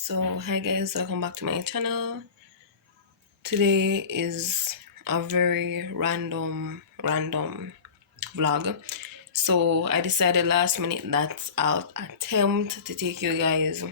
So hi guys, welcome back to my channel. Today is a very random vlog. So I decided last minute that I'll attempt to take you guys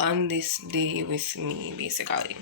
on this day with me basically.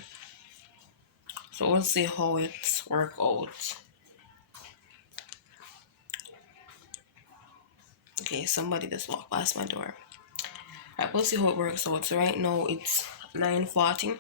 So we'll see how it work out. Okay, somebody just walked past my door. Right, we'll see how it works out. So right now it's 9:40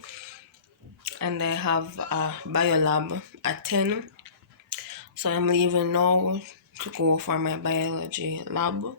and I have a bio lab at 10. So I'm leaving now to go for my biology lab.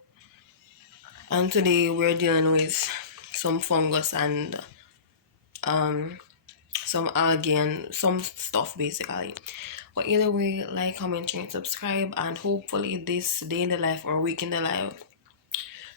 And today we're dealing with some fungus and some algae and some stuff basically. But either way, like, comment, share, and subscribe, and hopefully this day in the life or week in the life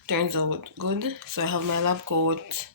turns out good. So I have my lab coat,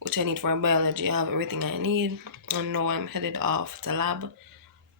which I need for biology. I have everything I need, and now I'm headed off to lab.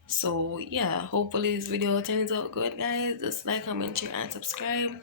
So yeah, hopefully this video turns out good, guys. Just like, comment, share, and subscribe.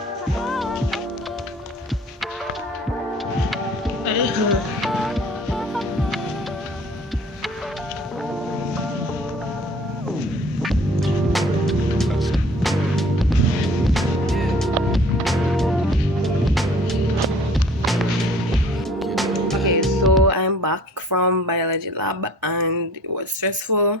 Okay, so I'm back from biology lab and it was stressful.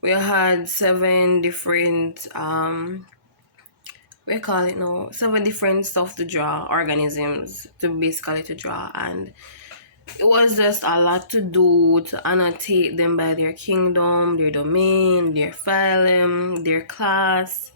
We had we call it now, 7 different stuff to draw, organisms to draw, and it was just a lot to do, to annotate them by their kingdom, their domain, their phylum, their class,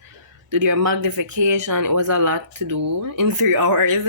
do their magnification. It was a lot to do in 3 hours,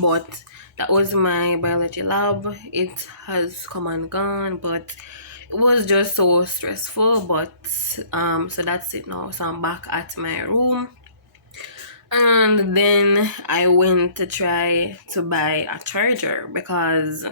but that was my biology lab. It has come and gone, but it was just so stressful. But so that's it now. So I'm back at my room, and then I went to try to buy a charger because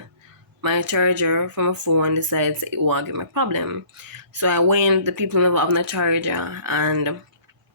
my charger from my phone decides it won't give me a problem. So I went, the people never have no charger, and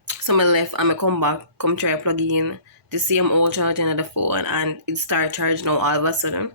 somebody left, and I come back, come try plug in the same old charger on the phone, and it started charging now all of a sudden.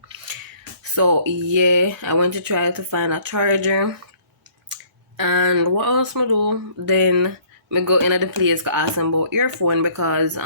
So yeah, I went to try to find a charger, and what else I do? Then me go into the place to ask them about earphone because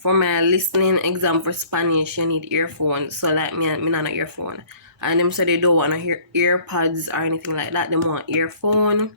for my listening exam for Spanish, you need earphones. So like me not an earphone. And them said they don't want to hear earpods or anything like that. They want earphone.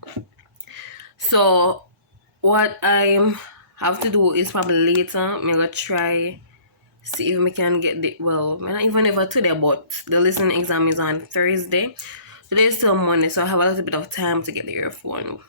So what I have to do is probably later I'm gonna try see if we can get the well not even ever today, but the listening exam is on Thursday. Today is still Monday, so I have a little bit of time to get the earphone.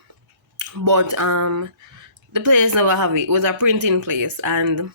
But the place never have it. It was a printing place and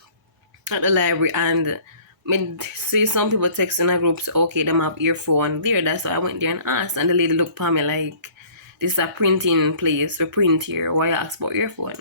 at the library, and me see some people text in a group so okay them have earphone there. That's why I went there and asked, and the lady looked for me like this is a printing place, we print here, why you ask about earphone?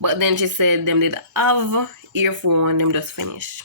But then she said them did have earphone, them just finished.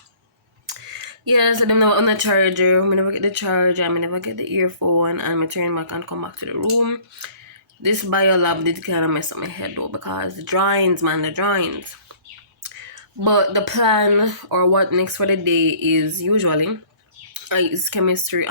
Yeah, so them never on the charger, me never get the charger, I never get the earphone, and me turn back and come back to the room. This bio lab did kind of mess up my head though, because the drawings. But the plan or what next for the day is usually is chemistry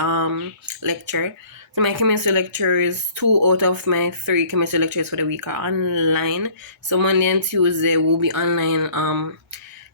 lecture. So my chemistry lectures, 2 out of my 3 chemistry lectures for the week are online. So Monday and Tuesday will be online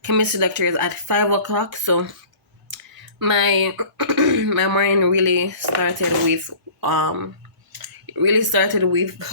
chemistry lectures at 5 o'clock. So my my morning really started with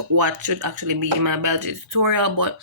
what should actually be my biology tutorial, but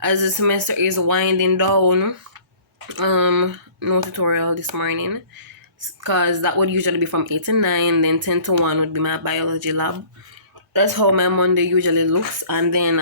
as the semester is winding down, no tutorial this morning, because that would usually be from 8 to 9, then 10 to 1 would be my biology lab. That's how my Monday usually looks. And then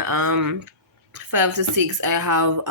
5 to 6 I have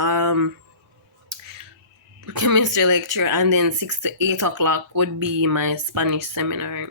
chemistry lecture, and then 6 to 8 o'clock would be my Spanish seminar.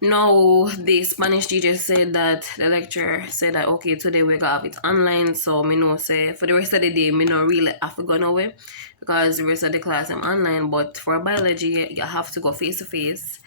Now the Spanish teacher said that the lecturer said that okay, today we're gonna have it online, so me know say for the rest of the day me not really have to go nowhere because the rest of the class I'm online. But for biology you have to go face to face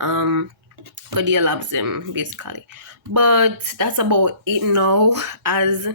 for the labs them basically. But that's about it now. As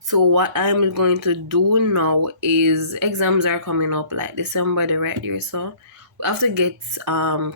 so what I'm going to do now is exams are coming up like December the right there, so we have to get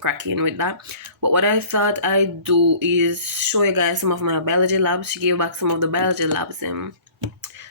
cracking with that. But what I thought I'd do is show you guys some of my biology labs. She gave back some of the biology labs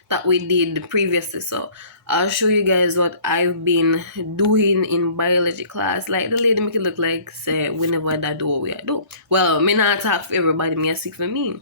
that we did previously, so I'll show you guys what I've been doing in biology class. Like the lady make it look like say we never that do what we do. Well, me not talk for everybody, me I speak for me.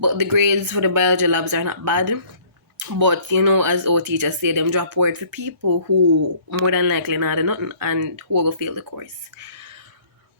But the grades for the biology labs are not bad. But you know, as our teachers say, them drop word for people who more than likely not do nothing and who will fail the course.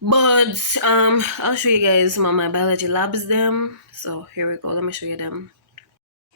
But I'll show you guys some of my biology labs them. So here we go, let me show you them.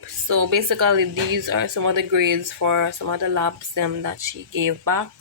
So basically these are some of the grades for some of the labs them that she gave back.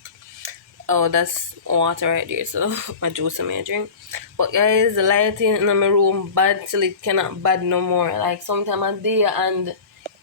Oh, that's water right there, so my juice and my drink. But guys, the lighting in my room bad till it cannot bad no more. Like sometime a day and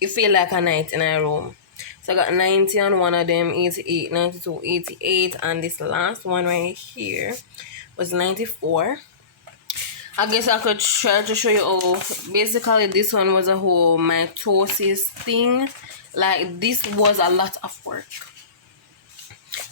it feel like a night in a room. So I got 90 on one of them, 88, 92, 88, and this last one right here was 94. I guess I could try to show you all. Basically this one was a whole mitosis thing. Like this was a lot of work.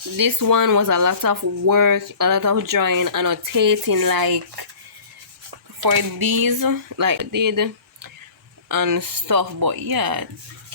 This one was a lot of work, a lot of drawing, annotating, like for these, like I did and stuff. But yeah,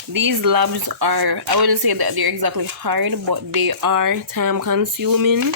these labs are, I wouldn't say that they're exactly hard, but they are time consuming.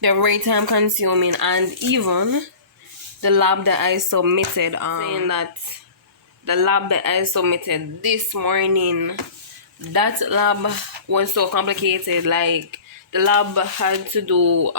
They're very time consuming. And even the lab that I submitted, saying that the lab that I submitted this morning, that lab was so complicated. Like the lab had to do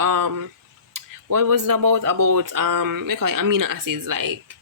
what was it about we call it amino acids. Like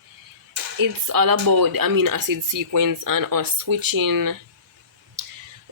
it's all about the amino acid sequence and us switching.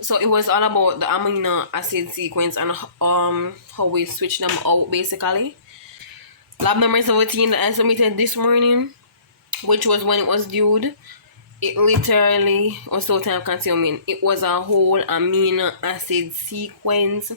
So it was all about the amino acid sequence and how we switch them out basically. Lab number 17 that I submitted this morning, which was when it was due, it literally was so time consuming. It was a whole amino acid sequence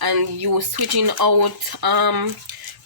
and you were switching out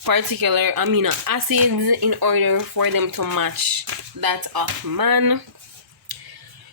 particular amino acids in order for them to match that of man.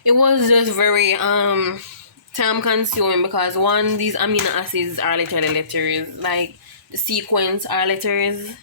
It was just very time consuming because one, these amino acids are literally letters, like the sequence are letters.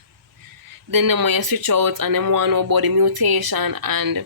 Then them when you switch out and them want to know about the mutation, and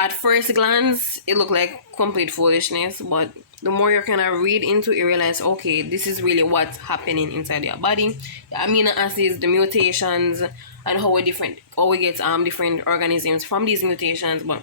at first glance it looked like complete foolishness, but the more you kind of read into it, you realize, okay, this is really what's happening inside your body. The amino acids, the mutations, and how we get different organisms from these mutations. But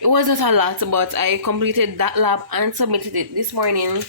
it wasn't a lot, but I completed that lab and submitted it this morning.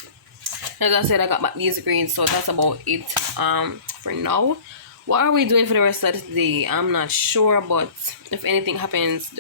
As I said, I got back these grades, so that's about it for now. What are we doing for the rest of the day? I'm not sure, but if anything happens,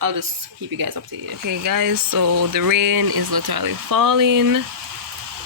I'll just keep you guys updated. Okay guys, so the rain is literally falling.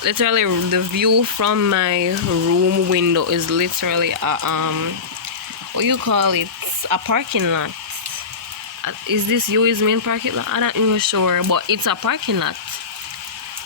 Literally the view from my room window is literally what you call it, a parking lot. Is this UWI's main parking lot? I'm not even sure, but it's a parking lot.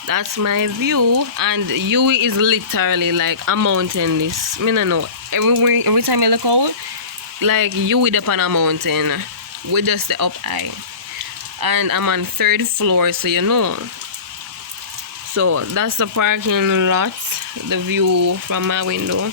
That's my view, and UWI is literally like a mountain. This, I don't know. Every time I look out, like UWI up on a mountain with just the up high, and I'm on 3rd floor, so you know. So that's the parking lot, the view from my window.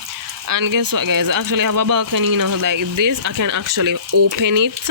And guess what, guys? I actually have a balcony, you know, like this. I can actually open it.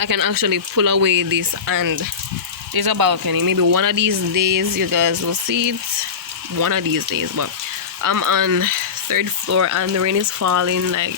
I can actually pull away this, and there's a balcony. Maybe one of these days you guys will see it. One of these days. But I'm on 3rd floor and the rain is falling. Like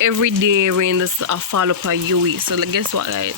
every day rain does fall up at UWI. So like, guess what, guys?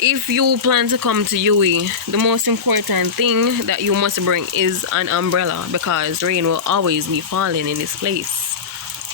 If you plan to come to UWI, the most important thing that you must bring is an umbrella, because rain will always be falling in this place.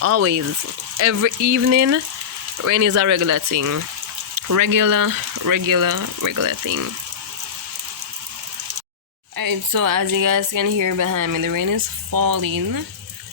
Always. Every evening rain is a regular thing. Regular thing. Alright, so as you guys can hear behind me, the rain is falling.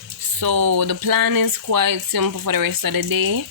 So the plan is quite simple for the rest of the day.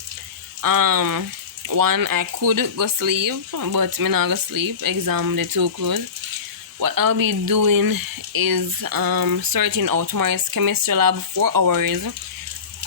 One, I could go sleep, but me not go sleep. Exam the too close. What I'll be doing is sorting out tomorrow's chemistry lab 4 hours.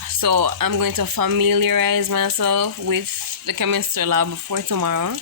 So I'm going to familiarize myself with the chemistry lab for tomorrow.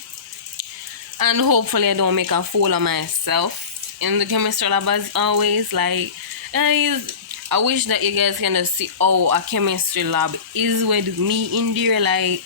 And hopefully I don't make a fool of myself in the chemistry lab as always. Like, guys, I wish that you guys can just see how a chemistry lab is with me in there. Like,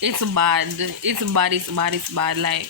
it's bad. Like,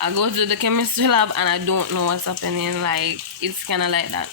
I go to the chemistry lab and I don't know what's happening. Like, it's kind of like that.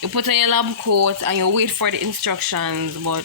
You put on your lab coat and you wait for the instructions, but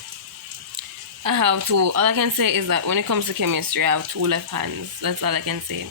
all I can say is that when it comes to chemistry, I have 2 left hands. That's all I can say.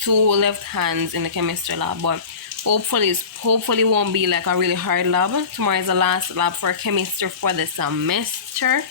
2 left hands in the chemistry lab, but hopefully won't be like a really hard lab. Tomorrow is the last lab for chemistry for the semester.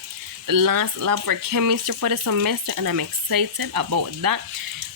The last lab for chemistry for the semester, and I'm excited about that.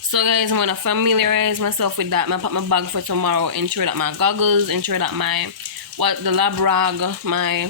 So guys, I'm gonna familiarize myself with that. I'm gonna pack my bag for tomorrow, ensure that my goggles, ensure that the lab rag, my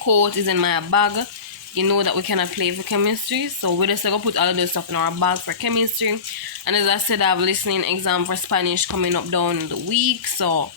coat is in my bag. You know that we cannot play for chemistry, so we just gonna put all of those stuff in our bag for chemistry. And as I said, I have listening exam for Spanish coming up down the week, so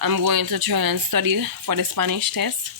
I'm going to try and study for the Spanish test.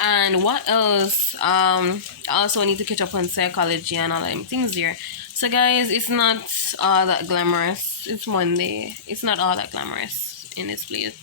And what else? I also need to catch up on psychology and all them things here. So guys, it's not all that glamorous. It's Monday. It's not all that glamorous in this place.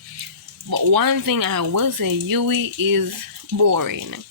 But one thing I will say, UWI is boring.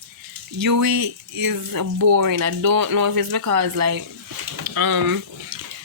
UWI is boring. I don't know if it's because like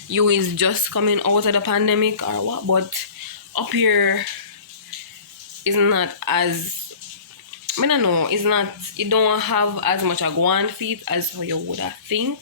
UWI is just coming out of the pandemic or what, but up here is not as, I don't know, it's not, you don't have as much a guan feet as how you would have think.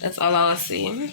That's all I'll say.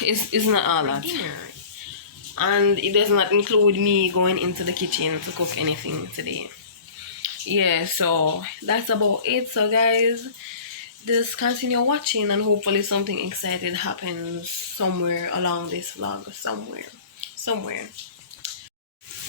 It's not all that. And it does not include me going into the kitchen to cook anything today. Yeah, so that's about it. So guys, just continue watching and hopefully something exciting happens somewhere along this vlog. Somewhere.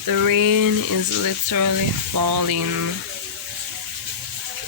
The rain is literally falling.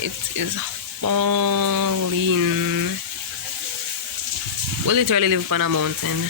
It is falling. We literally live on a mountain.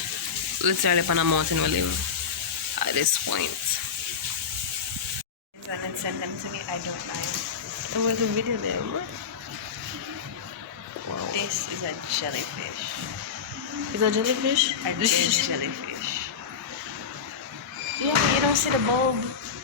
Literally on a mountain we live at this point. And send them to me, I don't mind. I'm going to video them. Wow. This is a jellyfish. Is that jellyfish? A dead jellyfish. Yeah, you don't see the bulb.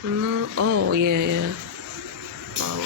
No. Oh, yeah. Wow.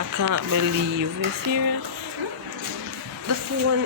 I can't believe you serious. The phone.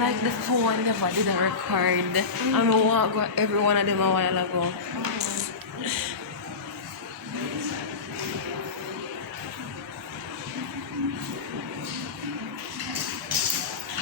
Like the phone never didn't record. I know what got every one of them a while ago.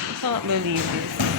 I can't believe this.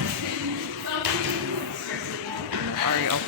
Hurry up.